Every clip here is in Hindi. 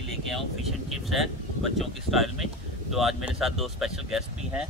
लिए लेके आया हूँ फिश एंड चिप्स है बच्चों की स्टाइल में। तो आज मेरे साथ दो स्पेशल गेस्ट भी हैं।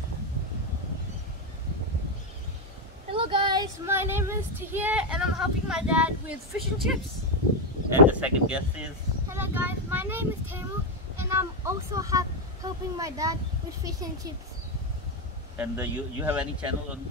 Hello guys, my name is Keilia and I'm helping my dad with fish and chips. And the second guest is. Hello guys, my name is Tamu and I'm also helping my dad with fish and chips. And you have any channel on?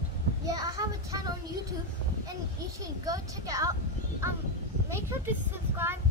Yeah, I have a channel on YouTube and you should go check it out. Make sure to subscribe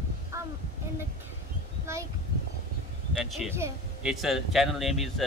and like And share. Its channel name is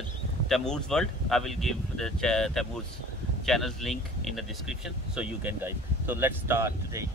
Tamu's World. I will give the Tamu's channel's link in the description so you can guide. So let's start today.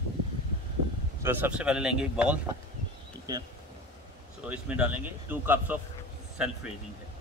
So सबसे पहले लेंगे एक बॉल, ठीक है। So इसमें डालेंगे 2 cups of self raising है।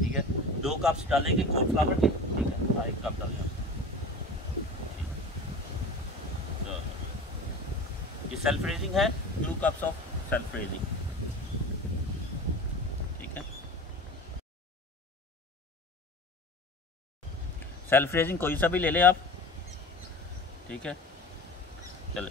ठीक है, 2 कप्स डालेंगे कॉर्नफ्लावर के, ठीक है। 1 कप डालेंगे। तो ये सेल्फ रेजिंग है, 2 कप्स ऑफ सेल्फ रेजिंग, ठीक है। सेल्फ रेजिंग कोई सा भी ले लें आप, ठीक है। चलो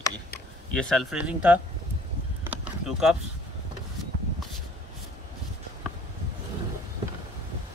ये सेल्फ रेजिंग था, 2 कप्स।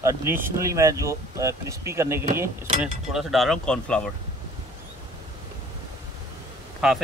एडिशनली मैं जो क्रिस्पी करने के लिए इसमें थोड़ा सा डाल रहा हूँ कॉर्नफ्लावर, हाफ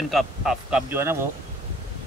कप जो है ना वो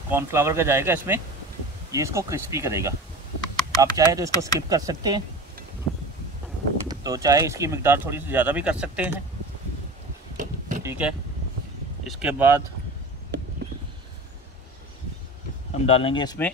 कॉर्नफ्लावर का जाएगा इसमें। ये इसको क्रिस्पी करेगा। आप चाहे तो इसको स्किप कर सकते हैं, तो चाहे इसकी मिकदार थोड़ी सी ज़्यादा भी कर सकते हैं, ठीक है। इसके बाद हम डालेंगे इसमें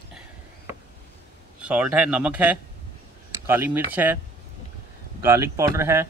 सॉल्ट है, नमक है, काली मिर्च है, गार्लिक पाउडर है,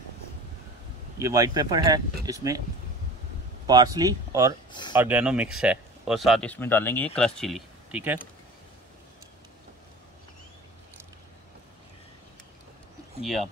ये वाइट पेपर है, इसमें पार्सली और ऑर्गेनो मिक्स है, और साथ इसमें डालेंगे ये क्रश चिली, ठीक है। ये आप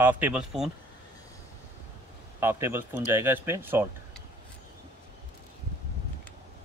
हाफ टेबल स्पून जाएगा इस पर सॉल्ट,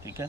ठीक है।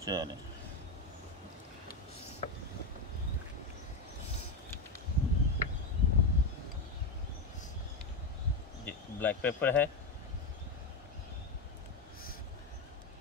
चलिए ब्लैक पेपर है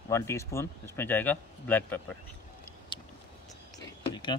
1 टीस्पून, इसमें जाएगा ब्लैक पेपर, ठीक है।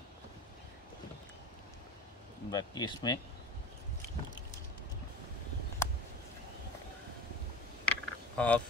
बाकी इसमें हाफ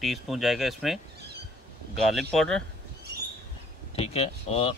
टीस्पून जाएगा इसमें गार्लिक पाउडर, ठीक है, और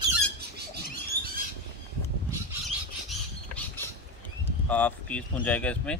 हाफ टीस्पून जाएगा इसमें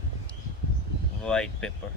वाइट पेपर,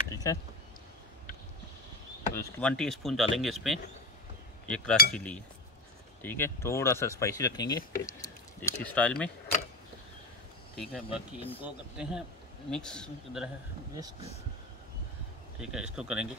ठीक है। तो इसकी 1 टीस्पून डालेंगे इसमें ये क्रश चिली, ठीक है। थोड़ा सा स्पाइसी रखेंगे देसी स्टाइल में, ठीक है। बाकी इनको करते हैं मिक्स, इधर है विस्क, ठीक है। इसको करेंगे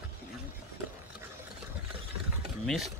मिक्स,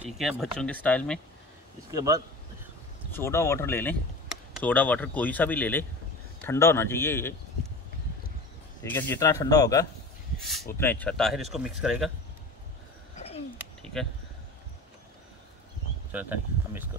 ठीक है, बच्चों के स्टाइल में। इसके बाद सोडा वाटर ले लें, सोडा वाटर कोई सा भी ले ले, ठंडा होना चाहिए ये, ठीक है। जितना ठंडा होगा उतना अच्छा। ताहिर इसको मिक्स करेगा, ठीक है। चलता है हम इसको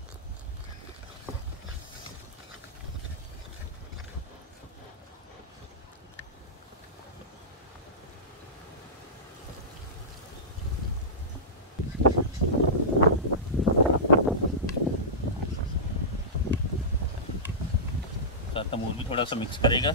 तमूर भी थोड़ा सा मिक्स करेगा,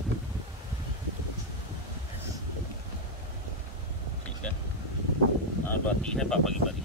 ठीक है। अब आती है पापा की बारी,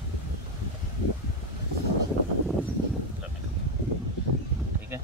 ठीक है।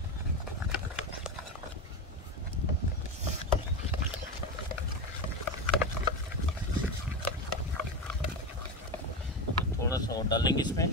थोड़ा सा और डालेंगे इसमें,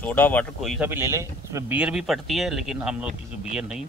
सोडा वाटर कोई सा भी ले लें। इसमें बियर भी पड़ती है, लेकिन हम लोग बियर नहीं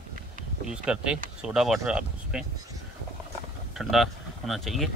यूज़ करते। सोडा वाटर आप उसमें ठंडा होना चाहिए,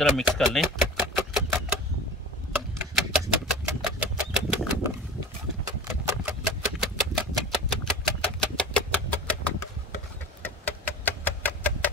तरह मिक्स कर लें।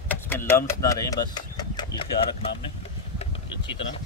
इसमें लम्स ना रहें, बस ये ख्याल रखना हमने कि अच्छी तरह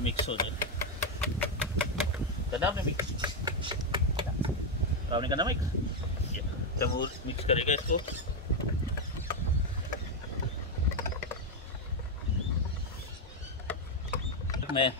मिक्स हो जाए। करना आपने मिक्स, आपने करना मिक्स, तैमूर मिक्स करेगा इसको। मैं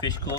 फिश को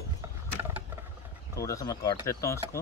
थोड़ा सा मैं काट देता हूँ, इसको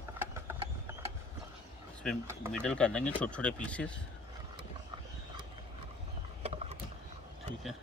इसमें मिडल कर लेंगे छोटे छोटे पीसेस, ठीक है।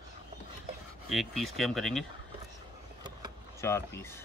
एक पीस के हम करेंगे 4 पीस।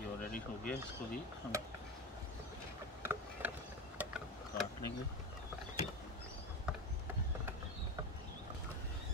ये ऑलरेडी हो गया, इसको भी हम काट लेंगे,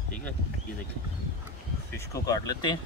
ठीक है। ये देखिए फिश को काट लेते हैं।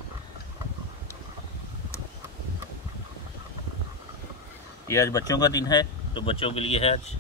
ये आज बच्चों का दिन है, तो बच्चों के लिए है आज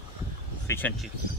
फिश एंड चिप्स।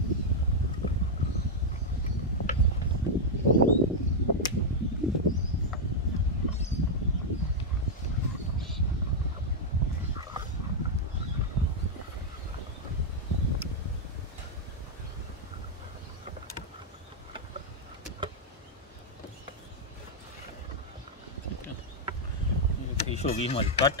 फिश होगी हमारी कट,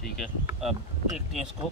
ठीक है। अब देखते हैं इसको,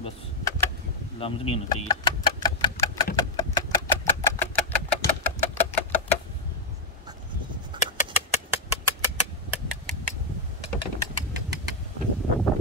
बस लम्स नहीं होना चाहिए।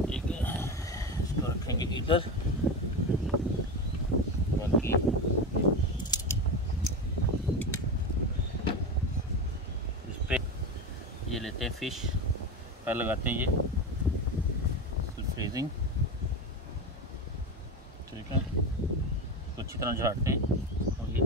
ठीक है, इसको रखेंगे इधर। बाकी ये लेते हैं फिश, पहले लगाते हैं ये फ्रीजिंग, ठीक है। इसको अच्छी तरह झाड़ते हैं और ये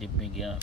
डिप में गया।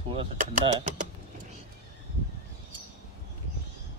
थोड़ा सा ठंडा है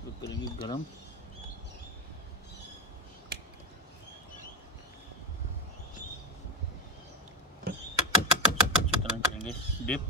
तो करेंगे गरम। अच्छी तरह करेंगे डिप,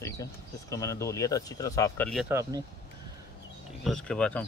ठीक है। इसको मैंने धो लिया था, अच्छी तरह साफ़ कर लिया था आपने, ठीक है। उसके बाद हम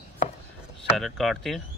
सैलड काटते हैं।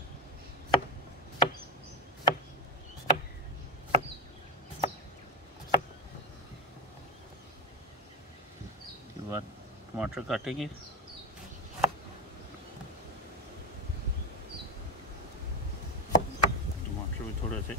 बाद टमाटर काटेंगे, टमाटर भी थोड़े से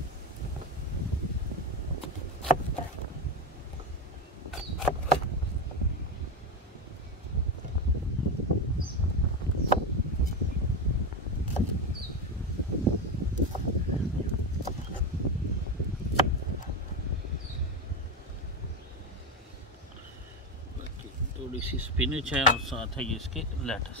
थोड़ी सी स्पिनच है और साथ है ये इसके लेटस।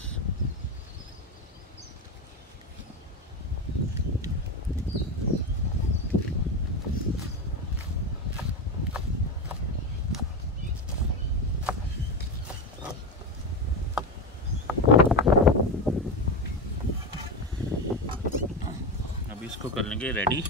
अब इसको कर लेंगे रेडी।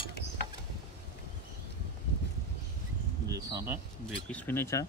ये साथ है बेबी स्पिनच है,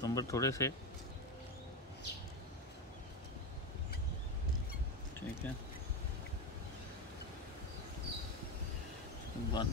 नंबर थोड़े से, ठीक है। बात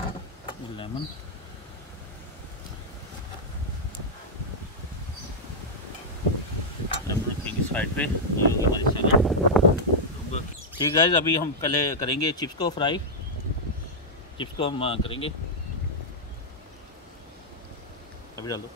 लेमन, साइड पे हमारी सलाद। ठीक है, अभी हम पहले करेंगे चिप्स को फ्राई। चिप्स को हम करेंगे, अभी डाल दो।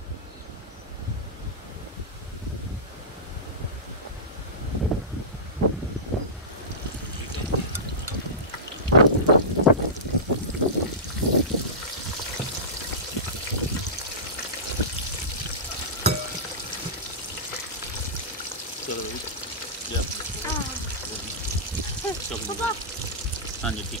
हाँ जी ठीक,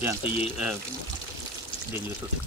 ध्यान से, ये डेंजरस होते।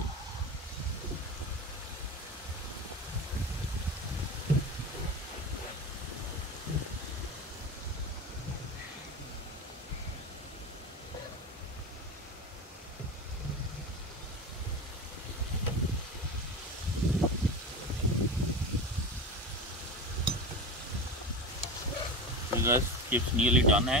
चिप्स नियरली डन है।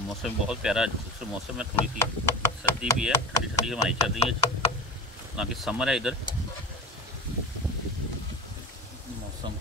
मौसम बहुत प्यारा, दूसरे मौसम में थोड़ी सी सर्दी भी है, ठंडी ठंडी हवाएं चल रही है, ना कि समर है इधर मौसम।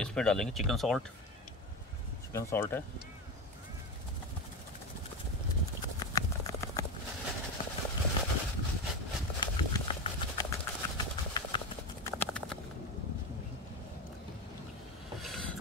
इसमें डालेंगे चिकन सॉल्ट। चिकन सॉल्ट है,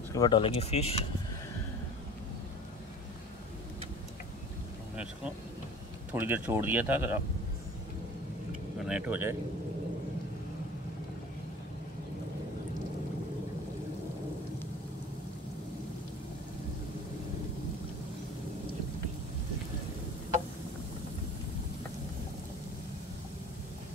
उसके बाद डालेंगे फिश। हमने इसको थोड़ी देर छोड़ दिया था, अगर आप मैरिनेट हो जाए।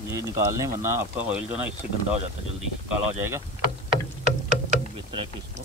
ये निकाल लें, वरना आपका ऑयल जो ना इससे गंदा हो जाता है, जल्दी काला हो जाएगा। बेहतर है कि इसको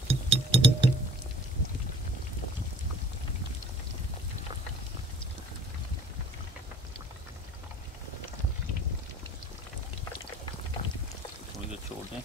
थोड़ी देर छोड़ दें।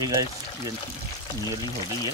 ये गाइस, ये नियरली हो गई है।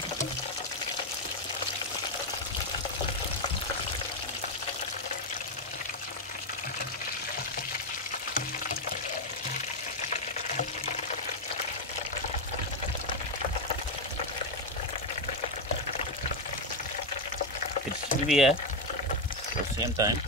क्रिस्पी भी है और सेम टाइम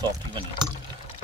सॉफ्ट भी बनी है।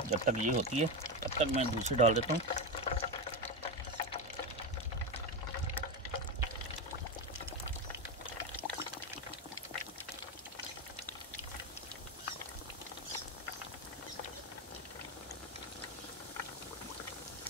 जब तक ये होती है तब तक मैं दूसरी डाल देता हूँ।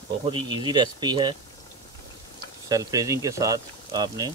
बहुत ही इजी रेसिपी है। सेल्फ रेजिंग के साथ आपने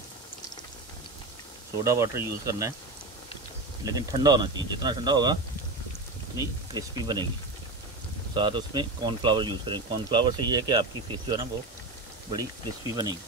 सोडा वाटर यूज़ करना है, लेकिन ठंडा होना चाहिए। जितना ठंडा होगा उतनी क्रिस्पी बनेगी। साथ उसमें कॉर्नफ्लावर यूज़ करें। कॉर्नफ्लावर से ये है कि आपकी फिश जो है ना वो बड़ी क्रिस्पी बनेगी।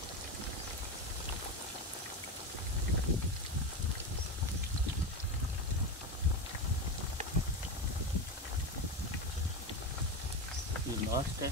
ये लास्ट है,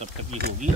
तब तक ये होगी।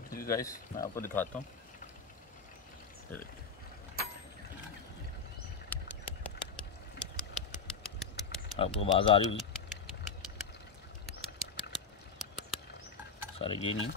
ठीक है गाइस, मैं आपको दिखाता हूँ। आपको आवाज़ आ रही होगी, सारे ये नहीं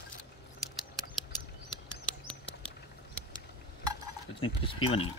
इतनी क्रिस्पी बनी।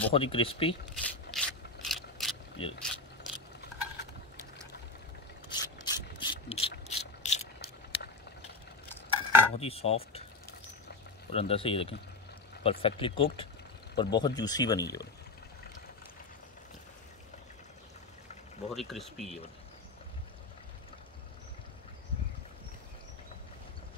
बहुत ही क्रिस्पी, ये बहुत ही सॉफ्ट और अंदर से ये देखें परफेक्टली कुक्ड और बहुत जूसी बनी है। बहुत ही क्रिस्पी है।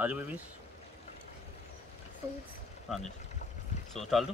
आज बेबीज हाँ जी, सो डाल दो।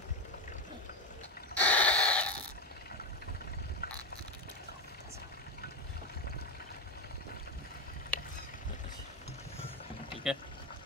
ठीक है,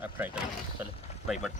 आप ट्राई करें। चले बाय बट।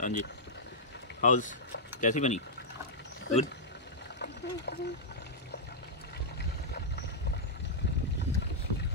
हाँ जी, हाउस कैसी बनी? गुड।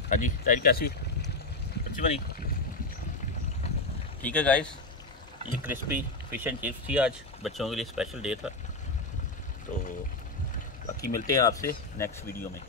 हाँ जी, चाय कैसी? अच्छी बनी। ठीक है गाइस, ये क्रिस्पी फिश एंड चिप्स थी। आज बच्चों के लिए स्पेशल डे था। तो बाकी मिलते हैं आपसे नेक्स्ट वीडियो में।